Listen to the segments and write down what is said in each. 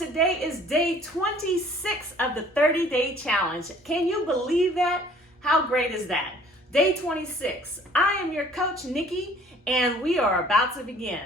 Today is day 26 of the 30-day challenge. Can you believe that? How great is that? Day 26. I am your coach, Nikki, and we are about to begin.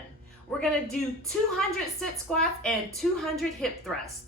We're going to do 200 sit squats and 200 hip thrusts.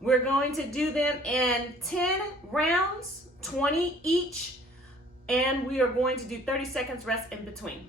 We're going to do them in 10 rounds, 20 each, and we are going to do 30 seconds rest in between.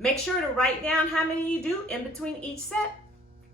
Make sure to write down how many you do in between each set.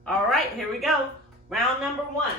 All right, here we go. Round number 1.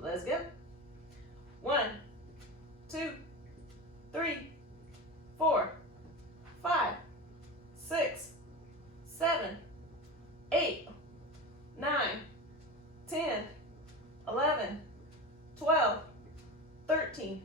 Let's go. 1, 2, 3, 4, 5, 6, 7, 8, 9, 10, 11, 12, 13,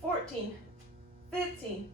14, 15,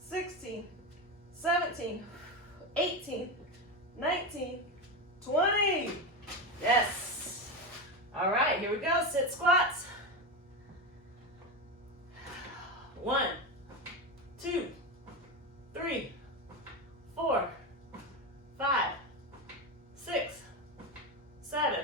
16, 17, 18, 19, 20. Yes. All right, here we go. Sit squats. 1, 2, 3, 4, 5, 6, 7,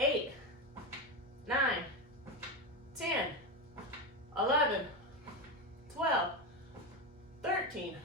8, 9, 10, 11, 12, 13,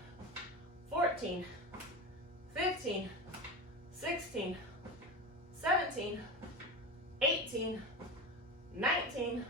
14, 15, 16, 17, 18, 19,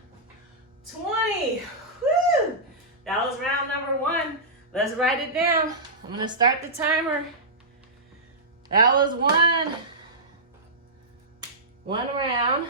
20. Woo! That was round number 1. Let's write it down. I'm going to start the timer. That was one round.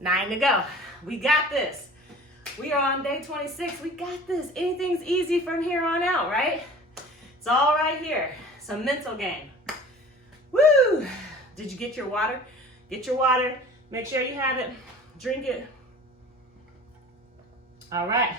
9 to go. We got this. We are on day 26. We got this. Anything's easy from here on out, right? It's all right here. It's a mental game. Woo! Did you get your water? Get your water. Make sure you have it. Drink it. All right.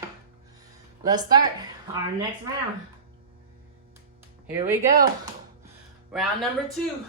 Let's start our next round. Here we go. Round number 2.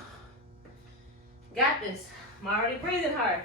Got this. I'm already breathing hard.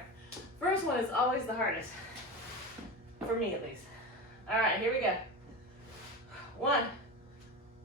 First one is always the hardest. For me, at least. All right, here we go. 1,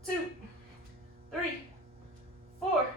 2, 3, 4,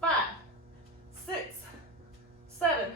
5, 6, 7,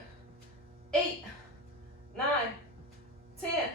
8, 9, 10,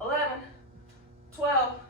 11, 12,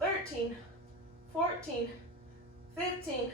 13, 14, 15,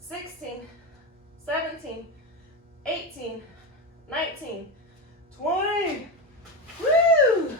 16, 17, 18, 19, 20. Woo!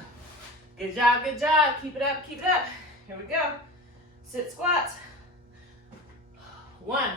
Good job, good job. Keep it up, keep it up. Here we go. Sit squats. 1,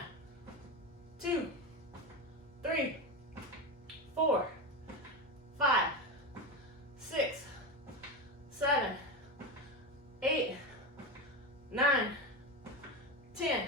2, 3, 4, 5, 6, 7, 8, 9, 10,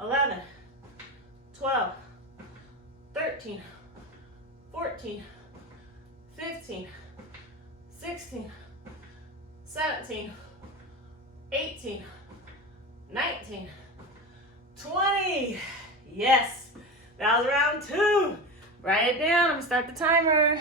11, 12, 13, 14, 15, 16, 17, 18, 19, 20. Yes, that was round 2. Write it down. I'm going to start the timer.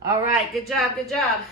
All right, good job, good job.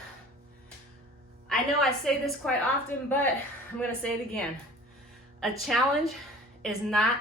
I know I say this quite often, but I'm going to say it again. A challenge is not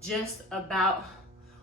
just about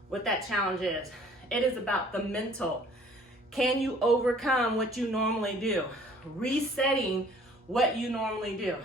what that challenge is. It is about the mental. Can you overcome what you normally do? Resetting what you normally do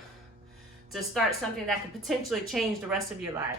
to start something that could potentially change the rest of your life.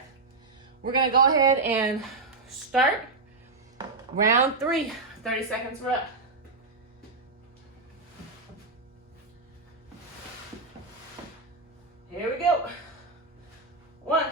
We're going to go ahead and start round 3. 30 seconds for up. Here we go. 1,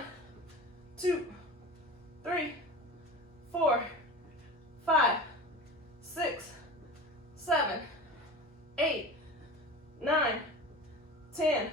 2, 3, 4, 5, 6, 7, 8, 9, 10,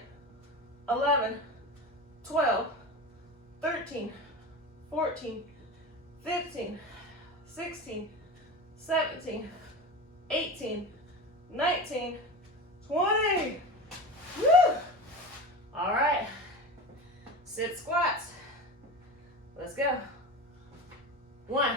11, 12, 13, 14, 15, 16, 17, 18, 19, 20. Woo! All right. Sit squats. Let's go. 1,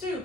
2,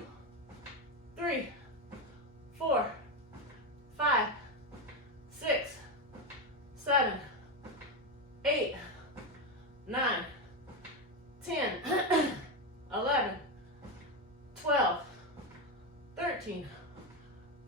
13,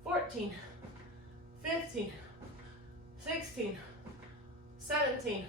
14, 15, 16, 17,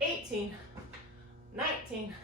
18, 19,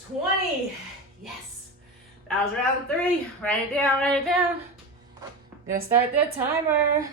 20. Yes. That was round 3. Write it down, write it down. Gonna start the timer.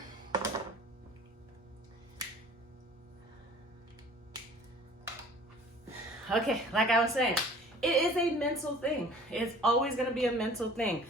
Okay, like I was saying, it is a mental thing. It's always gonna be a mental thing.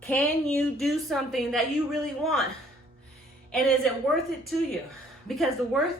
Can you do something that you really want? And is it worth it to you? Because the worth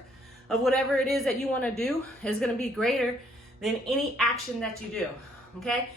of whatever it is that you wanna do is gonna be greater than any action that you do, okay?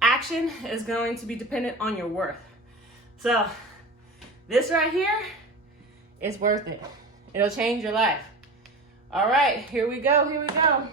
Action is going to be dependent on your worth. So this right here is worth it. It'll change your life. All right, here we go, here we go.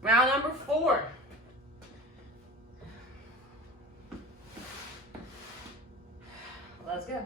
Round number 4. Let's go.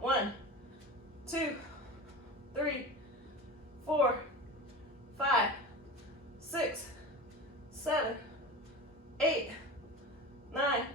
1, 2, 3, 4, 5, 6, 7, 8, 9,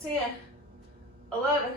10, 11,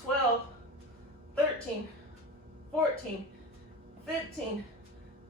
12, 13, 14, 15,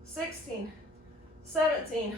16, 17,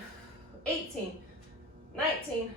18, 19,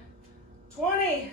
20.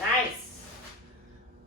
Nice.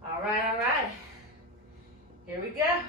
All right, all right. Here we go.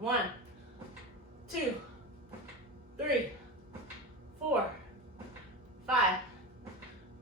1, 2, 3, 4, 5,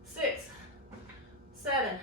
6, 7,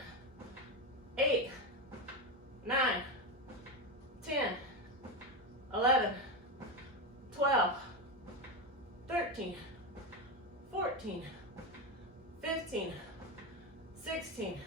8, 9, 10, 11, 12, 13, 14, 15, 16,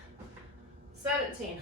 17,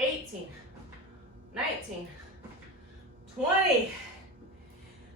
18, 19, 20.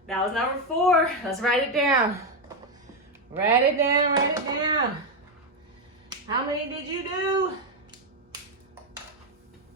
That was number 4. Let's write it down. Write it down, write it down. How many did you do?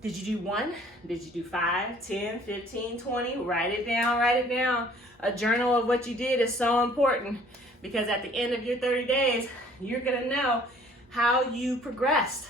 Did you do 1? Did you do 5, 10, 15, 20? Write it down, write it down. A journal of what you did is so important because at the end of your 30 days, you're gonna know how you progressed.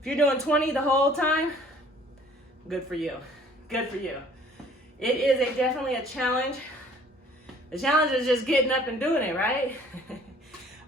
If you're doing 20 the whole time, good for you, good for you. It is definitely a challenge. The challenge is just getting up and doing it, right?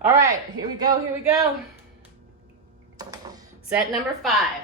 All right, here we go, here we go. Set number 5.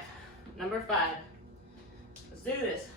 Number 5. Let's do this.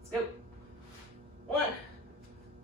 Let's go. 1,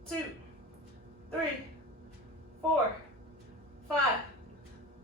2, 3, 4, 5,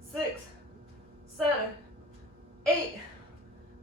6, 7, 8,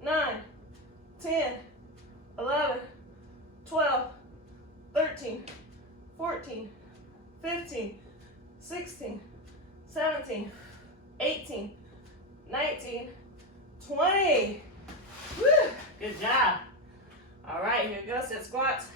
9, 10, 11, 12, 13, 14, 15, 16, 17, 18, 19, 20. Woo! Good job. All right, here we go. Set squats.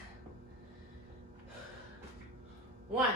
1,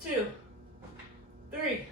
2, 3,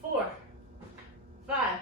4, 5,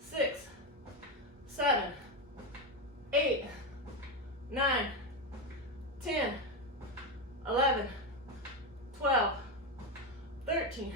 6, 7, 8, 9, 10, 11, 12, 13,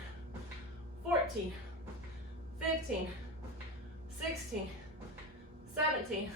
14, 15, 16, 17,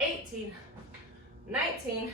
18, 19,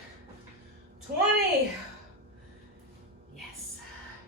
20. Yes.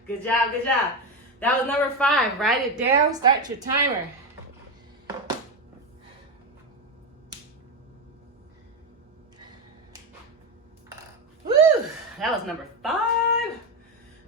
Good job, good job. That was number 5. Write it down. Start your timer. Woo! That was number 5.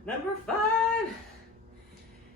Number 5.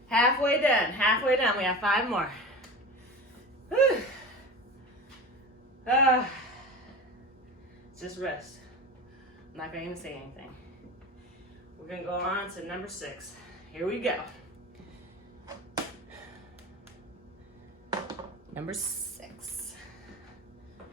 Halfway done. Halfway done. We have 5 more. Whew. Just rest. I'm not going to even say anything. We're going to go on to number 6. Here we go. Number 6.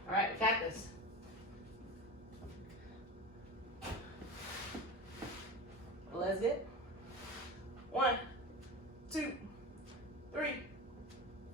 All right, we got this. Let's get 1, 2, 3,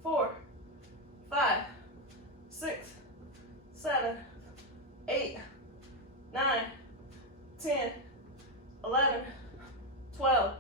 4, 5, 6, 7, 8, 9, 10, 11, 12,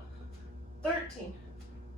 13,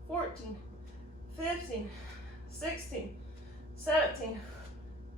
14, 15, 16, 17,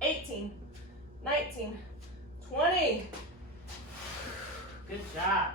18, 19, 20. Good job.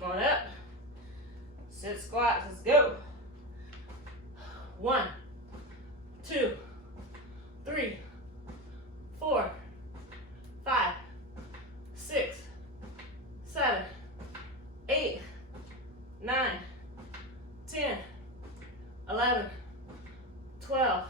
Come on up. Sit squats. Let's go. 1, 2, 3, 4, 5, 6, 7, 8, 9, 10, 11, 12,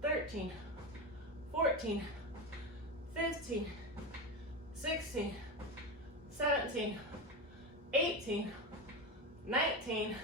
13, 14, 15, 16, 17, 18, 19,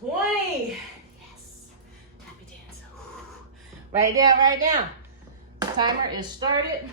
20. Yes. Happy dance. Write it down, write it down. The timer is started.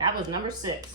That was number 6.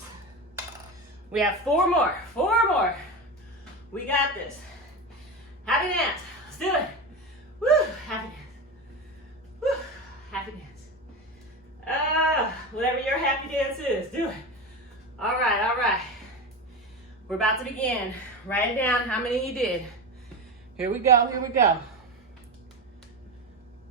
We have 4 more. 4 more. We got this. Happy dance. Let's do it. Woo. Happy dance. Woo. Happy dance. Whatever your happy dance is, do it. All right, all right. We're about to begin. Write it down how many you did. Here we go, here we go.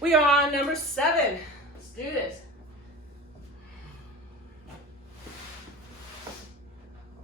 We are on number 7. Let's do this.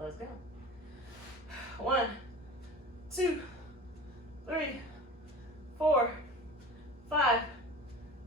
Let's go. 1, 2, 3, 4, 5,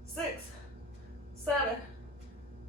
6, 7,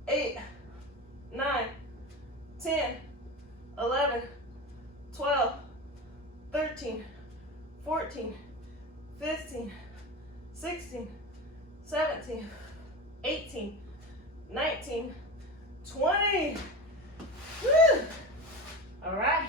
8, 9, 10, 11, 12, 13, 14, 15, 16, 17, 18, 19, 20. Woo! All right.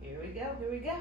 Here we go, here we go.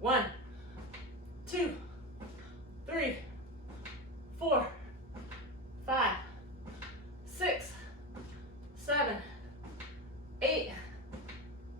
1, 2, 3, 4, 5, 6, 7, 8,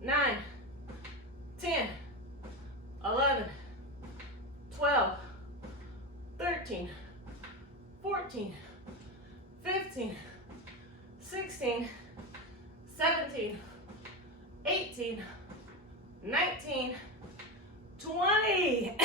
9, 10, 11, 12, 13, 14, 15, 16, 17, 18, 19, 20.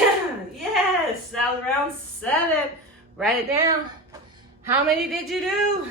Yes, that was round 7. Write it down. How many did you do?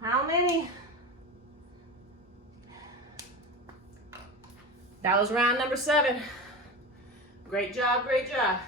How many? That was round number 7. Great job, great job.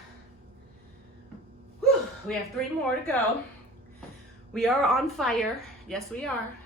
Whew, we have 3 more to go. We are on fire. Yes, we are.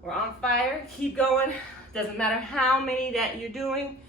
We're on fire. Keep going. Doesn't matter how many that you're doing.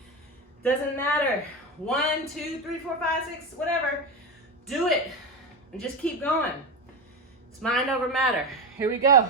Doesn't matter. 1, 2, 3, 4, 5, 6, whatever. Do it. And just keep going. It's mind over matter. Here we go.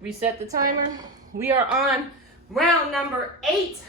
Reset the timer. We are on round number 8.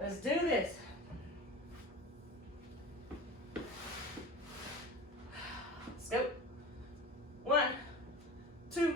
Let's do this. Let's go. 1, 2,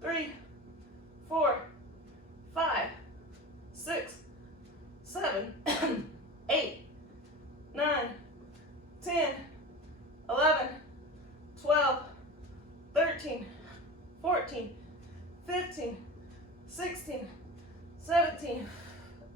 3, 4, 5, 6, 7, 8, 9, 10, 11, 12, 13, 14, 15, 16, 17,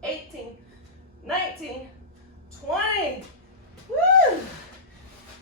18, 19, 20. Woo!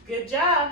Good job.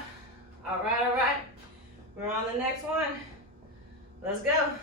All right, all right. We're on the next one. Let's go.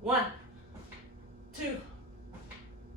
1, 2,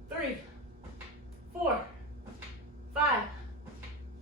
3, 4, 5,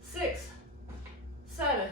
6, 7,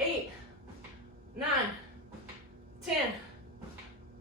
8, 9, 10,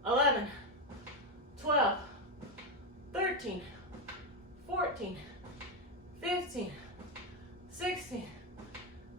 11, 12, 13, 14, 15, 16,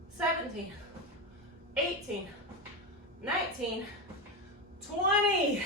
17, 18, 19, 20.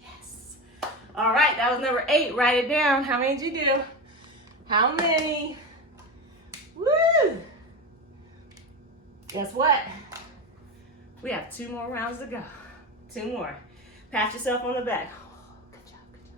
Yes. All right, that was number 8. Write it down. How many did you do? How many? Woo! Guess what? We have 2 more rounds to go. 2 more. Pat yourself on the back. Oh, good job, good job.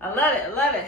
I love it, I love it.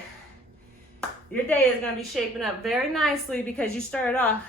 Your day is going to be shaping up very nicely because you started off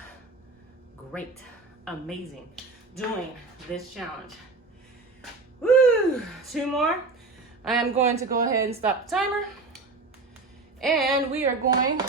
great, amazing, doing this challenge. Woo! 2 more. I am going to go ahead and stop the timer. And we are going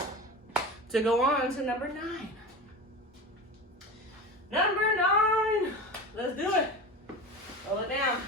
to go on to number 9. Number 9. Let's do it. Roll it down.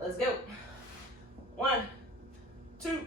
Let's go. 1, 2,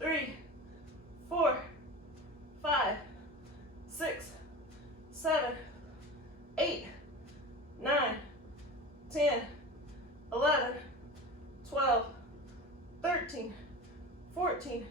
3, 4, 5, 6, 7, 8, 9, 10, 11, 12, 13, 14,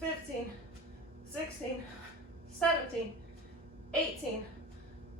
15, 16, 17, 18,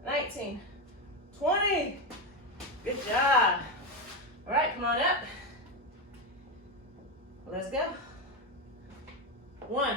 19, 20. Good job. All right, come on up. Let's go. 1,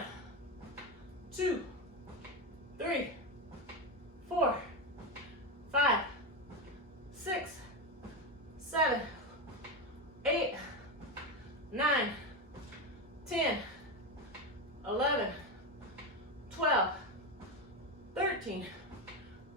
2, 3, 4, 5, 6, 7, 8, 9, 10, 11, 12, 13,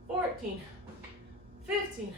14, 15,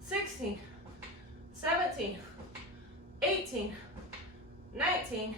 16, 17, 18, 19,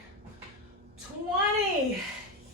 20.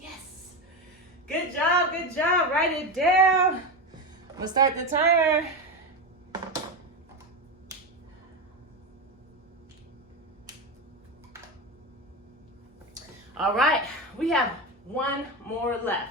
Yes. Good job, good job. Write it down. We'll start the timer. All right, we have one more left.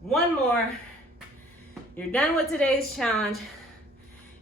One more. You're done with today's challenge,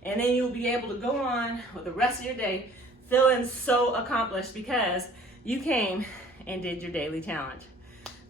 and then you'll be able to go on with the rest of your day feeling so accomplished because you came and did your daily challenge.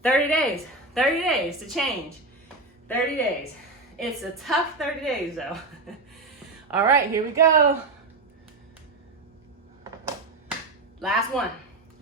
30 days to change. 30 days. It's a tough 30 days though. All right, here we go. Last one,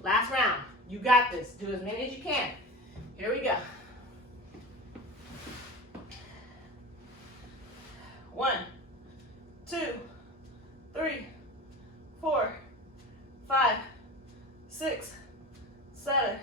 last round. You got this. Do as many as you can. Here we go. 1, 2, 3, 4, 5, 6, 7,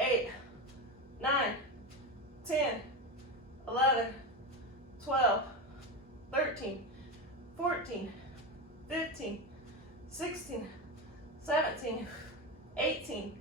8, 9, 10, 11, 12, 13, 14, 15, 16, 17, 18,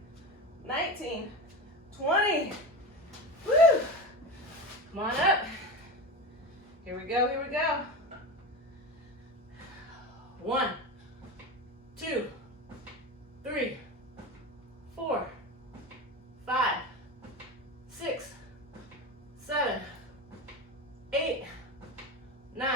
19, 20. Woo! Come on up. Here we go, here we go. 1, 2, 3, 4, 5, 6, 7, 8, 9,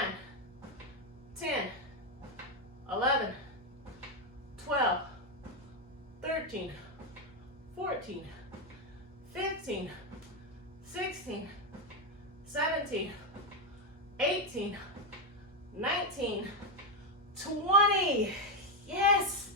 10, 11, 12, 13, 14, 15, 16, 17, 18, 19, 20. Yes.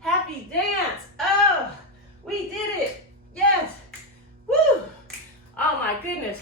Happy dance. Oh, we did it. Yes. Woo. Oh my goodness.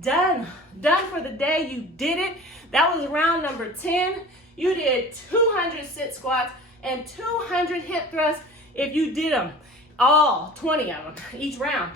Done. Done for the day. You did it. That was round number 10. You did 200 sit squats and 200 hip thrusts if you did them. All 20 of them each round.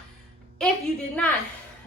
If you did not,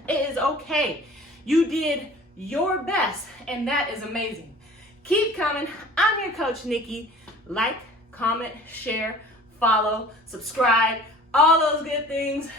it is okay. You did your best, and that is amazing. Keep coming. I'm your coach, Nikki. Like, comment, share, follow, subscribe, all those good things.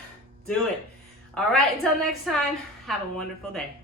Do it. All right, until next time, have a wonderful day.